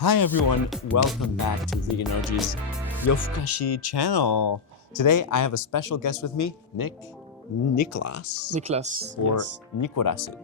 Hi everyone, welcome back to Vegan OG's Yofukashi channel. Today I have a special guest with me, Niklas, Niklas, or yes, Nikurasu,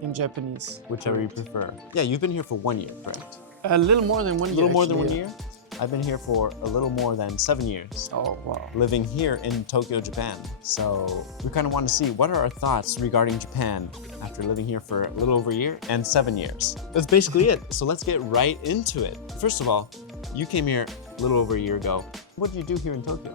in Japanese. whichever you prefer. Yeah, you've been here for 1 year, correct? A little more than 1 year. A little more than actually, 1 year? I've been here for a little more than 7 years. Oh, wow. Living here in Tokyo, Japan. So we kind of want to see what are our thoughts regarding Japan after living here for a little over a year and 7 years. That's basically it. So let's get right into it. First of all, you came here a little over a year ago. What do you do here in Tokyo?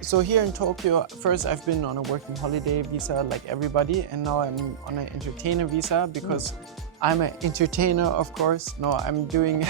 So here in Tokyo, first I've been on a working holiday visa like everybody, and now I'm on an entertainer visa because I'm an entertainer, of course. No, I'm doing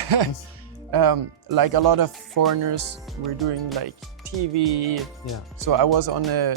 like a lot of foreigners, we're doing like TV. Yeah. So I was on a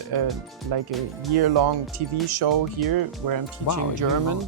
year-long TV show here where I'm teaching German.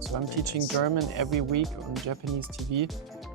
So I'm teaching German every week on Japanese TV.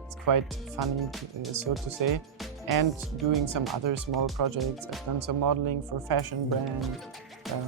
It's quite funny, so to say. And doing some other small projects. I've done some modeling for a fashion brand.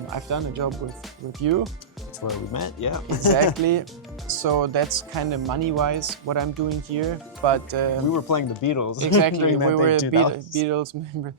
I've done a job with you. That's where we met, yeah. Exactly. So that's kind of money-wise what I'm doing here. But We were playing the Beatles. exactly, we during that were big 2000s. Beatles member.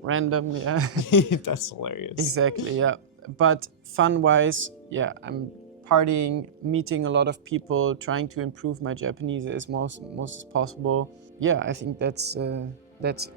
Random, yeah. That's hilarious. Exactly, yeah. But fun-wise, yeah, I'm partying, meeting a lot of people, trying to improve my Japanese as most as possible. Yeah, I think that's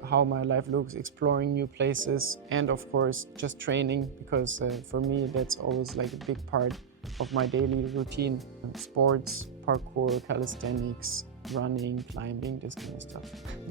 how my life looks, exploring new places, and of course just training, because for me that's always like a big part of my daily routine. Sports, parkour, calisthenics, running, climbing, this kind of stuff.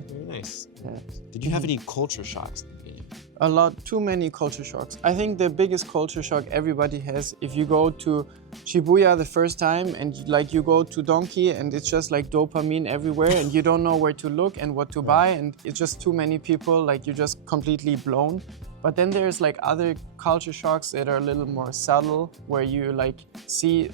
Very nice. Yeah. Did you have any culture shocks at the beginning? A lot, too many culture shocks. I think the biggest culture shock everybody has, if you go to Shibuya the first time and like you go to Donkey and it's just like dopamine everywhere and you don't know where to look and what to buy, and it's just too many people, like you're just completely blown. But then there's like other culture shocks that are a little more subtle, where you like see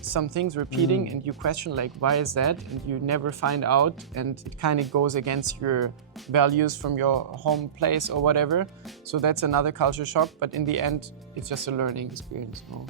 some things repeating and you question like, why is that? And you never find out, and it kind of goes against your values from your home place or whatever. So that's another culture shock, but in the end, it's just a learning experience. No?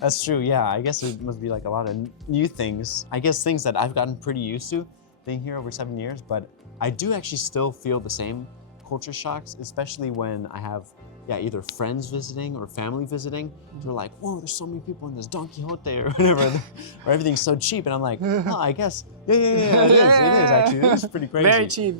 That's true, yeah. I guess it must be like a lot of new things. I guess things that I've gotten pretty used to being here over 7 years, but I do actually still feel the same culture shocks, especially when I have either friends visiting or family visiting. They're like, whoa, there's so many people in this Don Quixote or whatever, or everything's so cheap. And I'm like, oh, I guess, it is actually. It is pretty crazy. Very cheap.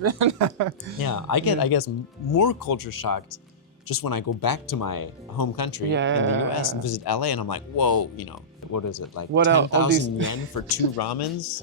Yeah, I get, I guess, more culture shocked just when I go back to my home country in the US and visit LA, and I'm like, whoa, what is it, like 10,000 yen for 2 ramens?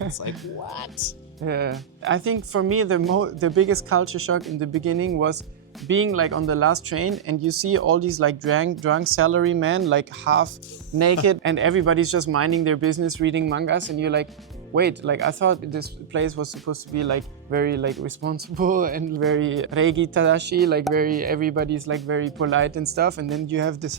It's like, what? Yeah, I think for me the biggest culture shock in the beginning was being like on the last train and you see all these like drunk salary men like half naked and everybody's just minding their business reading mangas, and you're like, wait, like I thought this place was supposed to be like very like responsible and very reigi tadashi, like everybody's like very polite and stuff, and then you have this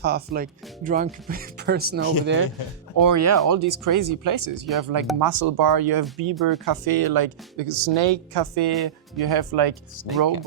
half like drunk person over there. Or all these crazy places. You have like Muscle Bar, you have Bieber Cafe, like the Snake Cafe, you have like Snake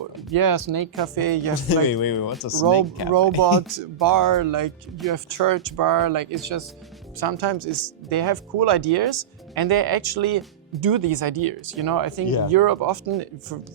Cafe, you have like wait, what's a snake cafe? Robot Bar, like you have Church Bar, like it's just, sometimes they have cool ideas and they actually do these ideas, I think Europe often,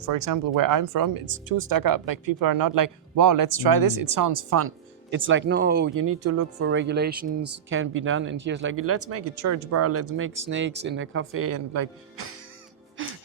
for example, where I'm from, it's too stuck up. Like people are not like, wow, let's try this, it sounds fun. It's like, no, you need to look for regulations, can't be done. And here's like, let's make a church bar, let's make snakes in a cafe, and like,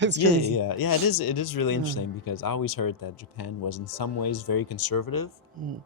it's crazy. Yeah, it is really interesting because I always heard that Japan was in some ways very conservative,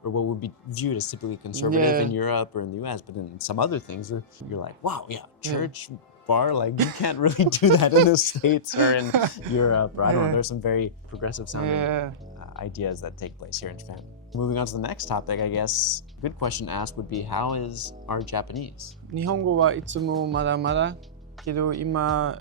or what would be viewed as typically conservative in Europe or in the US, but in some other things, you're like, wow, church bar, like you can't really do that in the States or in Europe, or I don't know, there's some very progressive sounding ideas that take place here in Japan. Moving on to the next topic, I guess, good question asked would be, how is our Japanese? 日本語はいつもまだまだけど今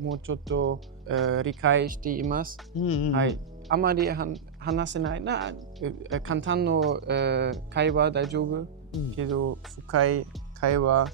もうちょっと理解しています。はい。あまり話せないな。簡単の会話大丈夫けど深い会話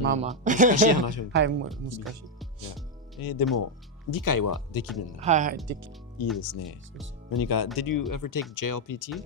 まあまあ難しい話を。はい、難しい。でも理解はできるんだ。はいできる。いいですね。何か Did you ever take JLPT?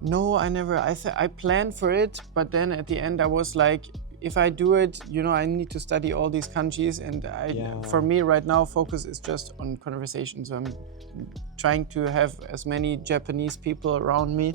No, I never. I planned for it, but then at the end I was like, if I do it, I need to study all these kanjis, and for me right now, focus is just on conversations. So I'm trying to have as many Japanese people around me,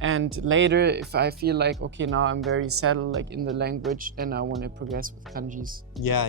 and later, if I feel like, okay, now I'm very settled like in the language, then I want to progress with kanjis. Yeah,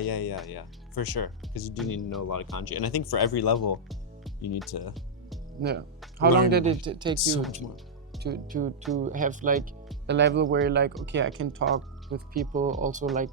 for sure, because you do need to know a lot of kanji, and I think for every level, you need to. Yeah. How long did it take you so much more. to have like a level where like, okay, I can talk with people also like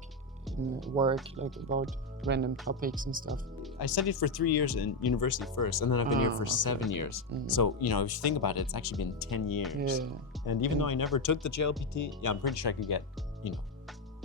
in work, like about random topics and stuff? I studied for 3 years in university first, and then I've been here for 7 years. So, if you think about it, it's actually been 10 years. Yeah. And even though I never took the JLPT, I'm pretty sure I could get,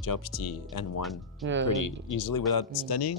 JLPT N1 pretty easily without studying,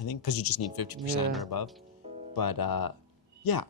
I think, because you just need 50% or above. But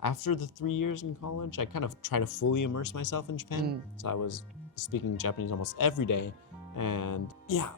after the 3 years in college, I kind of try to fully immerse myself in Japan. So I was speaking Japanese almost every day. And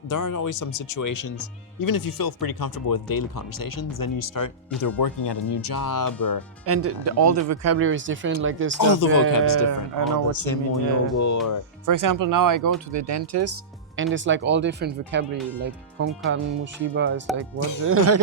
there are always some situations, even if you feel pretty comfortable with daily conversations, then you start either working at a new job or... And all the vocabulary is different, like this stuff. All the vocab is different. I know what you mean. For example, now I go to the dentist, and it's like all different vocabulary, like konkan, mushiba is like what? Like,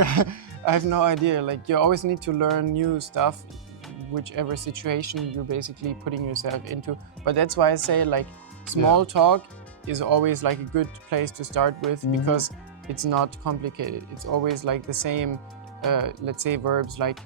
I have no idea. Like you always need to learn new stuff, whichever situation you're basically putting yourself into. But that's why I say like small talk is always like a good place to start with, because it's not complicated. It's always like the same, let's say verbs like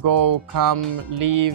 go, come, leave,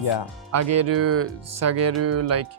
ageru, sageru, like,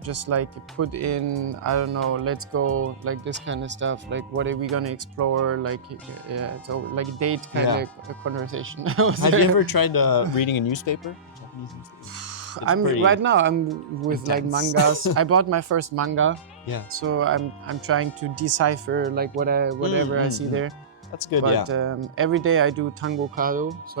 just like put in, I don't know, let's go, like this kind of stuff. Like what are we gonna explore? Like, it's like a date kind of conversation. Have you ever tried reading a newspaper? Japanese newspaper? Right now I'm with intense. like mangas. I bought my first manga. Yeah. So I'm trying to decipher like whatever I see there. That's good. But every day I do tango kado, so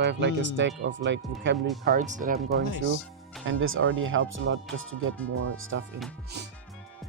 I have like a stack of like vocabulary cards that I'm going through, and this already helps a lot just to get more stuff in.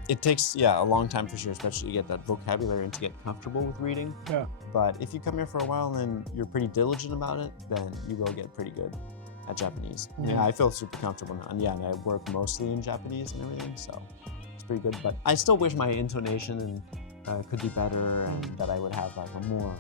It takes a long time for sure, especially to get that vocabulary and to get comfortable with reading. Yeah. But if you come here for a while and you're pretty diligent about it, then you will get pretty good at Japanese. Yeah, I feel super comfortable now, and and I work mostly in Japanese and everything, so it's pretty good. But I still wish my intonation could be better, and that I would have like a more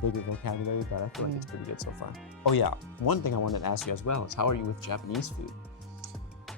bigger vocabulary, but I feel like it's pretty good so far. Oh yeah, one thing I wanted to ask you as well is how are you with Japanese food?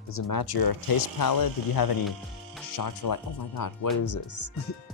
Does it match your taste palette? Did you have any shocks for like, oh my god, what is this?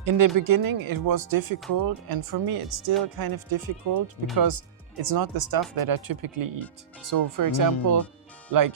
In the beginning it was difficult, and for me it's still kind of difficult because it's not the stuff that I typically eat. So for example, like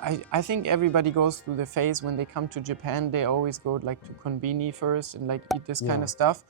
I think everybody goes through the phase when they come to Japan, they always go like to konbini first and like eat this kind of stuff.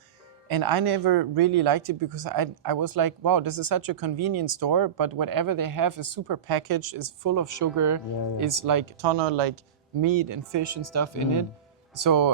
And I never really liked it because I was like, wow, this is such a convenient store, but whatever they have is super packaged, is full of sugar, is like ton of like meat and fish and stuff in it. So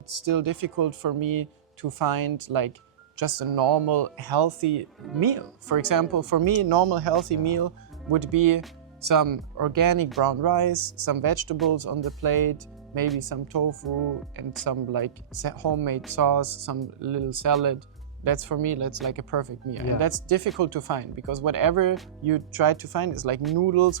it's still difficult for me to find like just a normal healthy meal. For example, for me, a normal healthy meal would be some organic brown rice, some vegetables on the plate, maybe some tofu and some like homemade sauce, some little salad. That's for me, that's like a perfect meal. And that's difficult to find because whatever you try to find is like noodles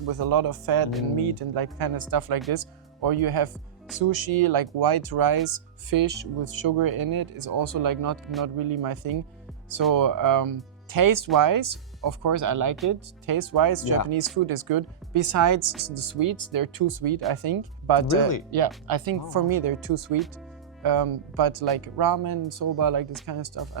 with a lot of fat and meat and like kind of stuff like this. Or you have sushi, like white rice, fish with sugar in it is also like not really my thing. So taste-wise, of course I like it. Taste-wise, Japanese food is good. Besides the sweets, they're too sweet, I think. But really? I think for me they're too sweet. But like ramen, soba, like this kind of stuff, I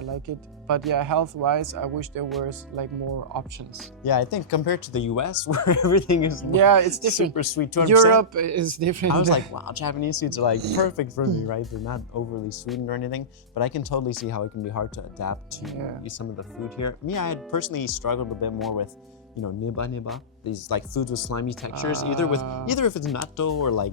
like it. But yeah, health-wise, I wish there was like more options. Yeah, I think compared to the US, where everything is it's different. Super sweet, 200%. Europe is different. I was like, wow, Japanese foods are like perfect for me, right? They're not overly sweetened or anything, but I can totally see how it can be hard to adapt to some of the food here. Me, I had personally struggled a bit more with, neba, these like foods with slimy textures, either if it's natto or like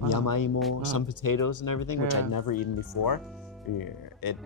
yamaimo, some potatoes and everything, which I'd never eaten before. It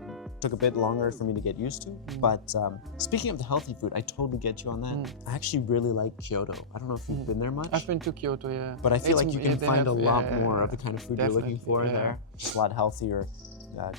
took a bit longer for me to get used to. But speaking of the healthy food, I totally get you on that. I actually really like Kyoto. I don't know if you've been there much. I've been to Kyoto, yeah. But I feel like you can find a lot more of the kind of food you're looking for there. Just a lot healthier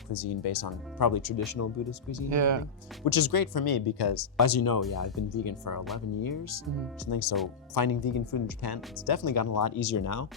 cuisine based on probably traditional Buddhist cuisine. Yeah. Which is great for me because, as you know, I've been vegan for 11 years, something. So finding vegan food in Japan, it's definitely gotten a lot easier now.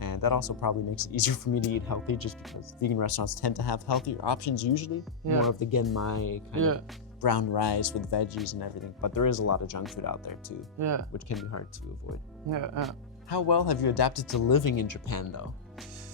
And that also probably makes it easier for me to eat healthy just because vegan restaurants tend to have healthier options usually. More of the genmai kind of brown rice with veggies and everything. But there is a lot of junk food out there too, which can be hard to avoid. How well have you adapted to living in Japan though?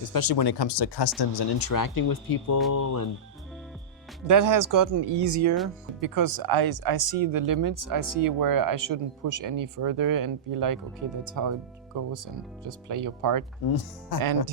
Especially when it comes to customs and interacting with people and... That has gotten easier because I see the limits. I see where I shouldn't push any further and be like, okay, that's how it goes and just play your part. And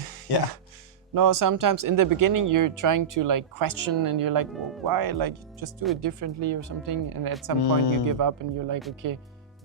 no, sometimes in the beginning you're trying to like question and you're like, well, why? Like just do it differently or something. And at some point you give up and you're like, okay,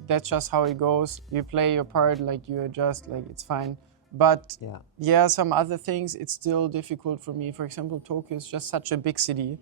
that's just how it goes. You play your part, like you adjust, like it's fine. But some other things, it's still difficult for me. For example, Tokyo is just such a big city.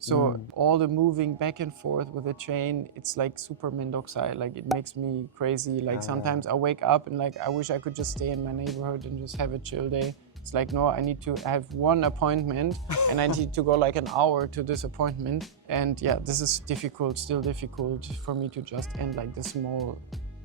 So all the moving back and forth with the train, it's like super mendokusai. Like it makes me crazy. Like sometimes I wake up and like, I wish I could just stay in my neighborhood and just have a chill day. It's like, no, I need to have one appointment and I need to go like an hour to this appointment. And this is difficult, still difficult for me to just end like the small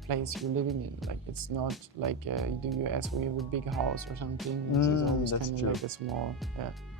place you're living in. Like it's not like the US where you have a big house or something. This is always kind of like a small,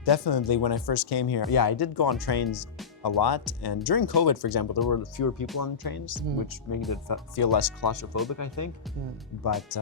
Definitely when I first came here, I did go on trains a lot. And during COVID, for example, there were fewer people on trains, which made it feel less claustrophobic, I think. But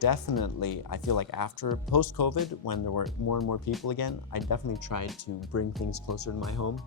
definitely, I feel like after post-COVID, when there were more and more people again, I definitely tried to bring things closer to my home.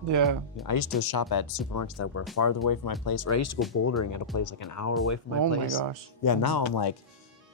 I used to shop at supermarkets that were farther away from my place, or I used to go bouldering at a place like an hour away from my place. Oh my gosh. Now I'm like,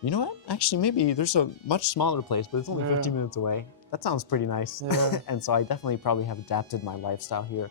you know what? Actually, maybe there's a much smaller place, but it's only 50 minutes away. That sounds pretty nice. And so I definitely probably have adapted my lifestyle here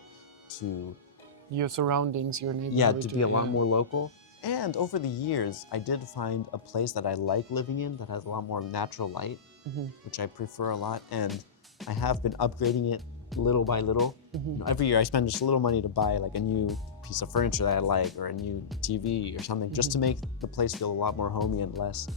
to... Your surroundings, your neighborhood. To be a lot more local. And over the years, I did find a place that I like living in that has a lot more natural light, which I prefer a lot. And I have been upgrading it little by little. You know, every year I spend just a little money to buy like a new piece of furniture that I like or a new TV or something, just to make the place feel a lot more homey and less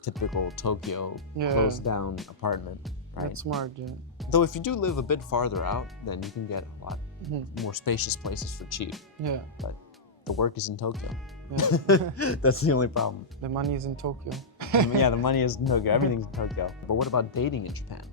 typical Tokyo closed down apartment. Right? That's smart, Though if you do live a bit farther out, then you can get a lot more spacious places for cheap. But the work is in Tokyo. That's the only problem. The money is in Tokyo. The money is in Tokyo. Everything's in Tokyo. But what about dating in Japan?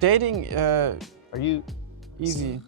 Dating, are you easy?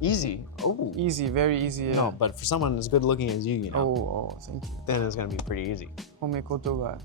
Easy? Oh. Easy, very easy. No, but for someone as good looking as you, Oh, thank you. Then it's gonna be pretty easy. Homekotoba.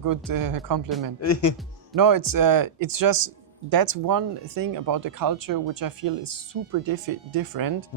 Good compliment. No, it's just, that's one thing about the culture which I feel is super different.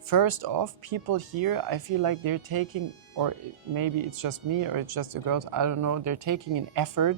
First off, people here, I feel like they're taking, or maybe it's just me or it's just the girls, I don't know, they're taking an effort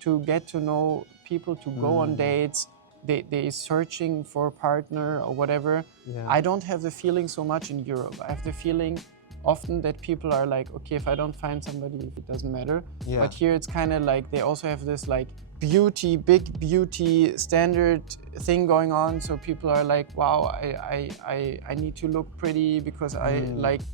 to get to know people, to go on dates. They're searching for a partner or whatever. I don't have the feeling so much in Europe. I have the feeling often that people are like, okay, if I don't find somebody, it doesn't matter. But here it's kind of like, they also have this like big beauty standard thing going on. So people are like, wow, I need to look pretty because I like,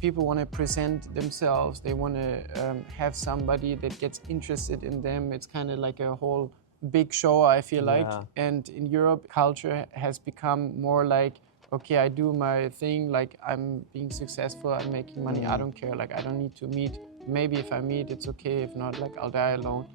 people want to present themselves. They want to have somebody that gets interested in them. It's kind of like a whole big show, I feel like. And in Europe, culture has become more like, okay, I do my thing, like I'm being successful, I'm making money, I don't care, like I don't need to meet. Maybe if I meet, it's okay, if not, like I'll die alone.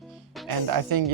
And I think,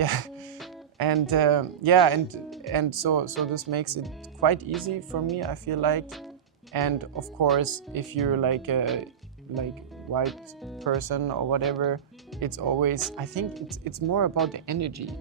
and so this makes it quite easy for me, I feel like. And of course, if you're like a white person or whatever, it's always, I think it's more about the energy.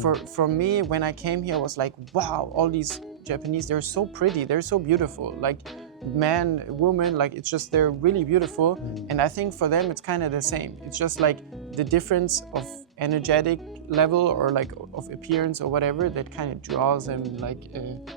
For me, when I came here, I was like, wow, all these Japanese, they're so pretty, they're so beautiful. Like man, woman, like it's just, they're really beautiful. And I think for them, it's kind of the same. It's just like the difference of energetic level or like of appearance or whatever that kind of draws them like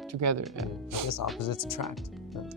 together. I guess opposites attract.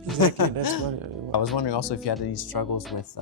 Exactly, that's what it was. I was wondering also if you had any struggles with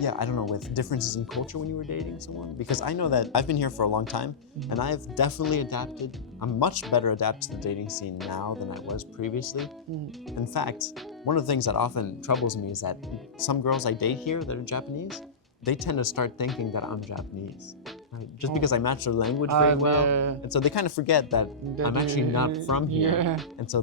I don't know, with differences in culture when you were dating someone? Because I know that I've been here for a long time and I've definitely adapted. I'm much better adapted to the dating scene now than I was previously. In fact, one of the things that often troubles me is that some girls I date here that are Japanese, they tend to start thinking that I'm Japanese, right? Just because I match their language very well. And so they kind of forget that I'm actually not from here. And so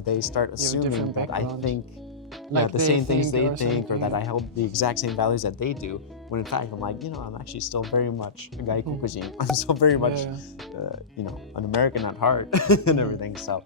they start assuming that I think like the same things they or think, or something. that I hold the exact same values that they do. When in fact, I'm like, I'm actually still very much a gaikokujin. I'm still very much, an American at heart and everything. So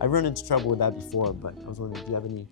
I've run into trouble with that before, but I was wondering, do you have any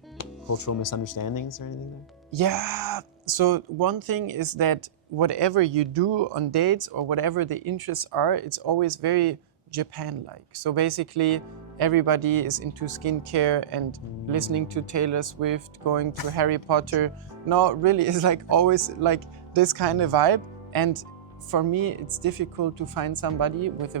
cultural misunderstandings or anything there? Yeah, so one thing is that whatever you do on dates or whatever the interests are, it's always very Japan-like. So basically, everybody is into skincare and listening to Taylor Swift, going to Harry Potter. No, really, it's like always like this kind of vibe. And for me, it's difficult to find somebody with a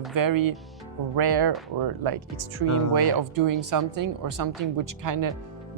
very rare or like extreme way of doing something, or something which kind of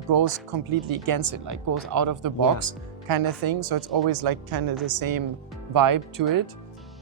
goes completely against it, like goes out of the box kind of thing. So it's always like kind of the same vibe to it.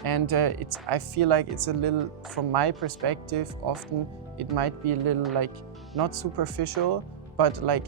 And I feel like it's a little, from my perspective, often it might be a little like not superficial, but like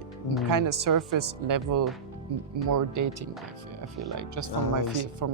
kind of surface level, more dating. I feel like just from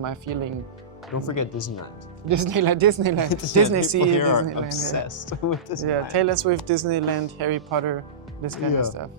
my feeling. Don't forget Disneyland. Disneyland, Disney Sea, People here Disneyland. are obsessed with Disneyland. Yeah, Taylor Swift, Disneyland, Harry Potter, this kind of stuff.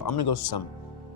I'm gonna go with some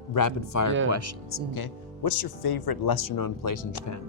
rapid fire questions. Okay, what's your favorite lesser known place in Japan,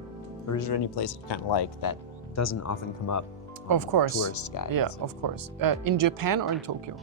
or is there any place that you kind of like that doesn't often come up on Of course. tourist guides? Yeah, of course. In Japan or in Tokyo?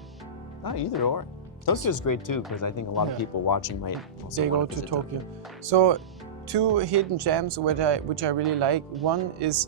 Either or. Tokyo's great too, because I think a lot of people watching might also They go want to visit Tokyo. So, two hidden gems which I really like. One is,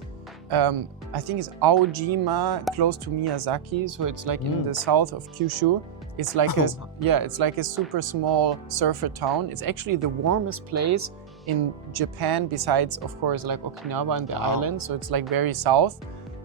I think it's Aojima, close to Miyazaki. So it's like in the south of Kyushu. It's like it's like a super small surfer town. It's actually the warmest place in Japan, besides of course like Okinawa and the islands. So it's like very south,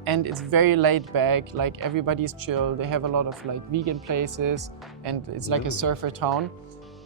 and it's very laid back. Like everybody's chill. They have a lot of like vegan places, and it's like a surfer town.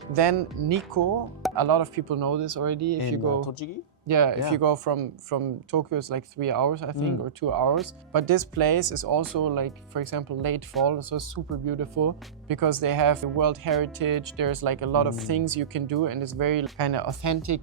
Then Nikko, a lot of people know this already. If you go, Tochigi? if you go from Tokyo, it's like 3 hours, I think, or 2 hours. But this place is also like, for example, late fall, so it's super beautiful because they have the World Heritage. There's like a lot of things you can do, and it's very kind of authentic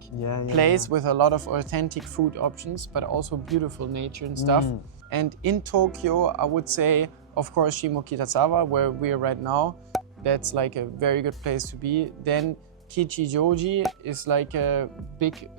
place with a lot of authentic food options, but also beautiful nature and stuff. And in Tokyo, I would say, of course, Shimokitazawa, where we are right now. That's like a very good place to be. Then Kichijoji is like a big,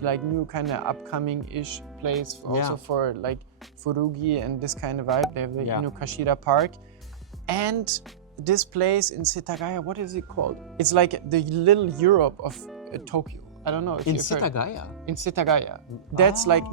like new kind of upcoming-ish place also for like Furugi and this kind of vibe. They have the Inukashira Park. And this place in Setagaya, what is it called? It's like the little Europe of Tokyo. I don't know if you've heard. In Setagaya. That's like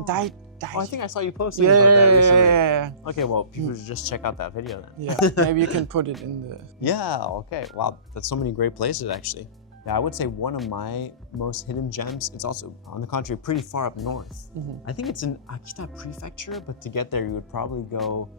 I think I saw you posting about that recently. Yeah. Okay, well, people should just check out that video then. Yeah, maybe you can put it in the... Yeah, okay. Wow, that's so many great places actually. Yeah, I would say one of my most hidden gems, it's also, on the contrary, pretty far up north. I think it's in Akita Prefecture, but to get there, you would probably go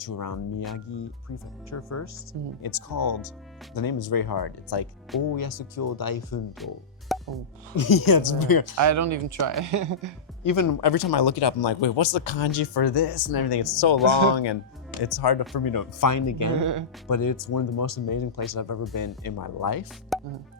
to around Miyagi Prefecture first. It's called, the name is very hard. It's like Oyasukyo Daifundo. Oh. Yeah, it's weird. I don't even try. Even every time I look it up, I'm like, wait, what's the kanji for this and everything? It's so long and it's hard for me to find again. But it's one of the most amazing places I've ever been in my life.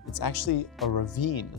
It's actually a ravine,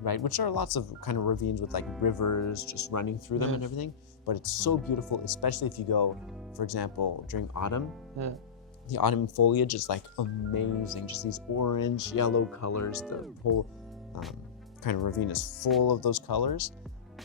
right? Which are lots of kind of ravines with like rivers just running through them and everything. But it's so beautiful, especially if you go, for example, during autumn. The autumn foliage is like amazing. Just these orange, yellow colors. The whole kind of ravine is full of those colors.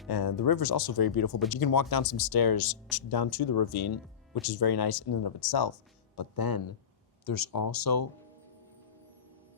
And the river is also very beautiful, but you can walk down some stairs down to the ravine, which is very nice in and of itself. But then there's also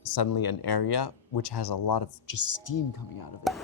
suddenly an area which has a lot of just steam coming out of it.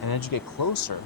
And as you get closer,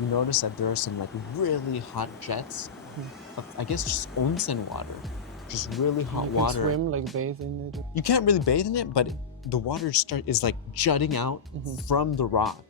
you notice that there are some like really hot jets of, I guess, just onsen water. Just really hot water. You can swim, like bathe in it. You can't really bathe in it, but the water is like jutting out from the rock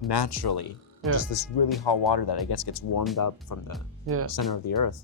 naturally. Just this really hot water that I guess gets warmed up from the center of the earth.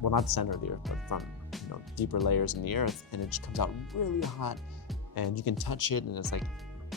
Well, not the center of the earth, but from deeper layers in the earth, and it just comes out really hot, and you can touch it, and it's like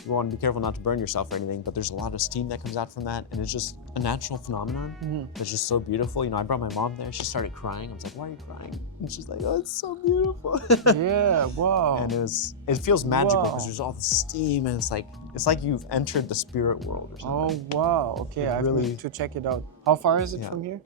you want to be careful not to burn yourself or anything, but there's a lot of steam that comes out from that, and it's just a natural phenomenon that's just so beautiful. You know, I brought my mom there. She started crying. I was like, "Why are you crying?" And she's like, "Oh, it's so beautiful." Yeah, wow. And it feels magical because Wow. there's all the steam, and it's like you've entered the spirit world or something. Oh, wow. Okay, I really- have to check it out. How far is it Yeah. from here?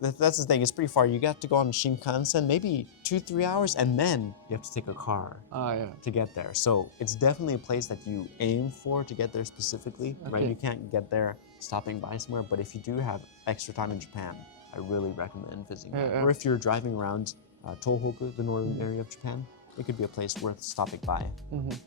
That's the thing. It's pretty far. You got to go on Shinkansen, maybe 2-3 hours, and then you have to take a car Ah, yeah. to get there. So it's definitely a place that you aim for to get there specifically, right? Okay. You can't get there stopping by somewhere, but if you do have extra time in Japan, I really recommend visiting that. Yeah. Or if you're driving around Tohoku, the northern area of Japan, it could be a place worth stopping by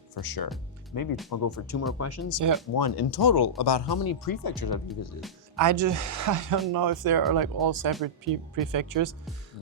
for sure. Maybe I'll go for 2 more questions. Yeah. One, in total, about how many prefectures have you visited? I don't know if there are like all separate prefectures,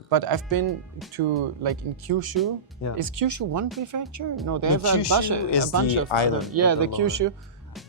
but I've been to like in Kyushu. Yeah. Is Kyushu one prefecture? No, they The have a bunch, Kyushu is a bunch the of other. island Yeah, at the the lower. Kyushu.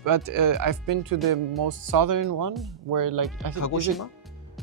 But I've been to the most southern one, where like I think is it Kagoshima?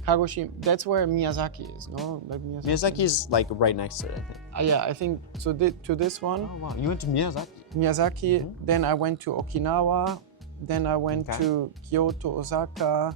Kagoshima. That's where Miyazaki is. No, like Miyazaki. Miyazaki's like right next to it, I think. Yeah, I think so. To this one, Oh wow, you went to Miyazaki? Miyazaki. Then I went to Okinawa. Then I went Okay. to Kyoto, Osaka.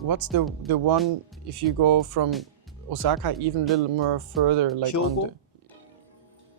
What's the one if you go from Osaka even a little more further, like on Hyogo?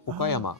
the Okayama,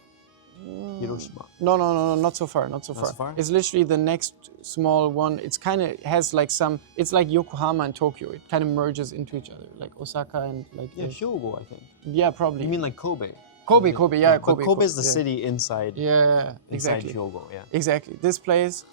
Hiroshima. No, not so far, not so Not so far. far? It's literally the next small one. It's kind of has like some. It's like Yokohama and Tokyo. It kind of merges into each other, like Osaka and like. Yeah, Hyogo, I think. Yeah, probably. You mean like Kobe? Kobe? Yeah, But Kobe. Kobe is the yeah. city inside Yeah, inside exactly. Hyogo, yeah. Exactly. This place.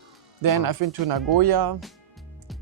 Then Wow. I've been to Nagoya,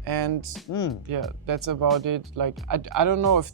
and Mm. yeah, that's about it. Like I don't know if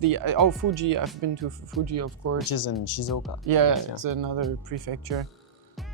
Fuji. I've been to Fuji, of course. Which is in Shizuoka. Yeah, it's another prefecture.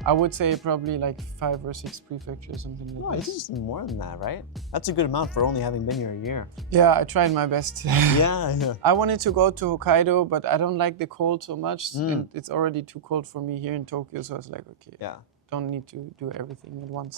I would say probably like 5 or 6 prefectures, something No, I like think this. it's more than that, right? That's a good amount for only having been here a year. Yeah, I tried my best. Yeah. I wanted to go to Hokkaido, but I don't like the cold so much, Mm. and it's already too cold for me here in Tokyo. So I was like, okay, Yeah. don't need to do everything at once.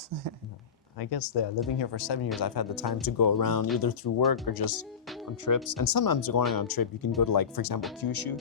I guess living here for 7 years, I've had the time to go around either through work or just on trips. And sometimes going on a trip, you can go to like, for example, Kyushu.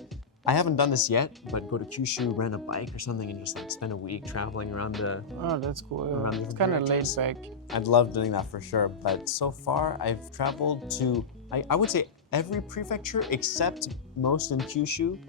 I haven't done this yet, but go to Kyushu, rent a bike or something, and just like spend a week traveling around the. Oh, that's cool. Around It's different kind of laid characters. back. I'd love doing that for sure. But so far, I've traveled to, I would say every prefecture except most in Kyushu.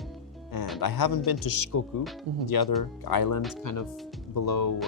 And I haven't been to Shikoku, the other island kind of below,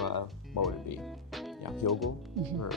what would it be? Yeah, Hyogo, or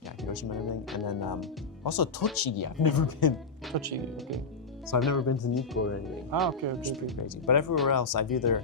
yeah, Hiroshima and everything. And then also Tochigi, I've never been. Touchy, okay. So I've never been to Nikko or anything. Ah, okay, It's okay. pretty crazy. But everywhere else, I've either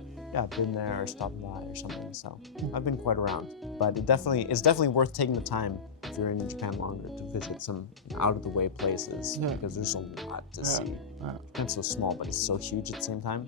been there or stopped by or something. So I've been quite around. But it's definitely worth taking the time if you're in Japan longer to visit some out of the way places because there's a lot to see. Japan's so small, but it's so huge at the same time.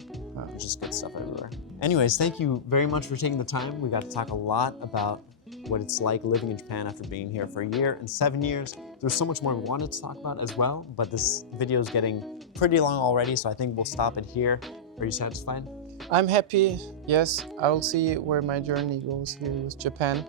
There's just good stuff everywhere. Anyways, thank you very much for taking the time. We got to talk a lot about what it's like living in Japan after being here for a year and 7 years. There's so much more we wanted to talk about as well, but this video is getting pretty long already, so I think we'll stop it here. Are you satisfied? I'm happy. Yes, I'll see where my journey goes here with Japan.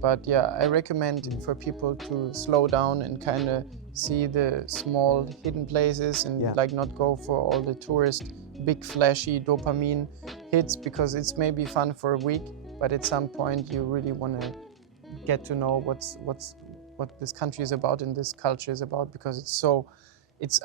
But yeah, I recommend for people to slow down and kind of see the small hidden places and like not go for all the tourist big flashy dopamine hits, because it's maybe fun for a week, but at some point you really want to get to know what this country is about and this culture is about, because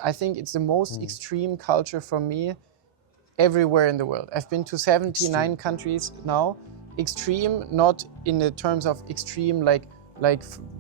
I think it's the most extreme culture for me everywhere in the world. I've been to 79 countries now. Extreme, not in the terms of extreme like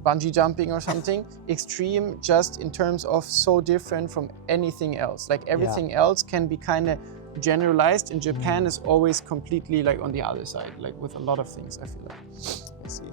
bungee jumping or something. Extreme just in terms of so different from anything else. Like everything else can be kind of generalized, and Japan is always completely like on the other side, like with a lot of things, I feel like. I see.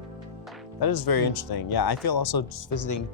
That is very interesting. Yeah, I feel also just visiting,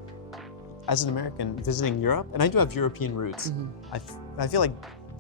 as an American, visiting Europe, and I do have European roots. I feel like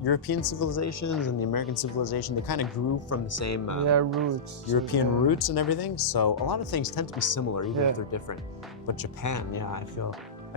European civilizations and the American civilization, they kind of grew from the same roots. European roots and everything. So a lot of things tend to be similar, even if they're different. But Japan, I feel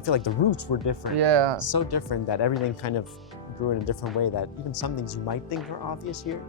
like the roots were different. Yeah. So different that everything kind of grew in a different way, that even some things you might think are obvious here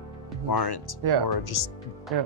aren't, or are just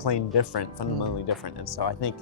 plain different, fundamentally different. And so I think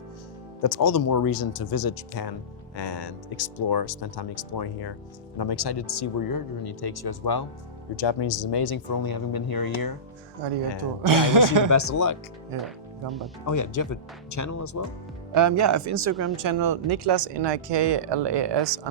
that's all the more reason to visit Japan and explore, spend time exploring here. And I'm excited to see where your journey takes you as well. Your Japanese is amazing for only having been here a year. Arigato. And, I wish you the best of luck. Yeah, ganbatte. Oh yeah, do you have a channel as well? Yeah, I have Instagram channel Niklas NIKLAS_NOWAK,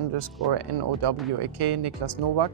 Niklas Novak.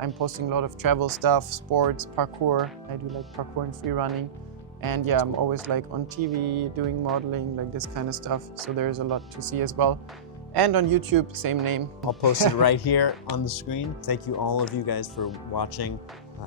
I'm posting a lot of travel stuff, sports, parkour. I do like parkour and free running. And yeah, I'm always like on TV, doing modeling, like this kind of stuff. So there's a lot to see as well. And on YouTube, same name. I'll post it right here on the screen. Thank you all of you guys for watching.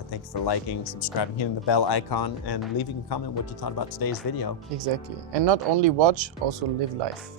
Thank you for liking, subscribing, hitting the bell icon, and leaving a comment what you thought about today's video. Exactly. And not only watch, also live life.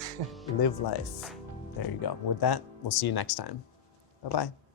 Live life. There you go. With that, we'll see you next time. Bye-bye.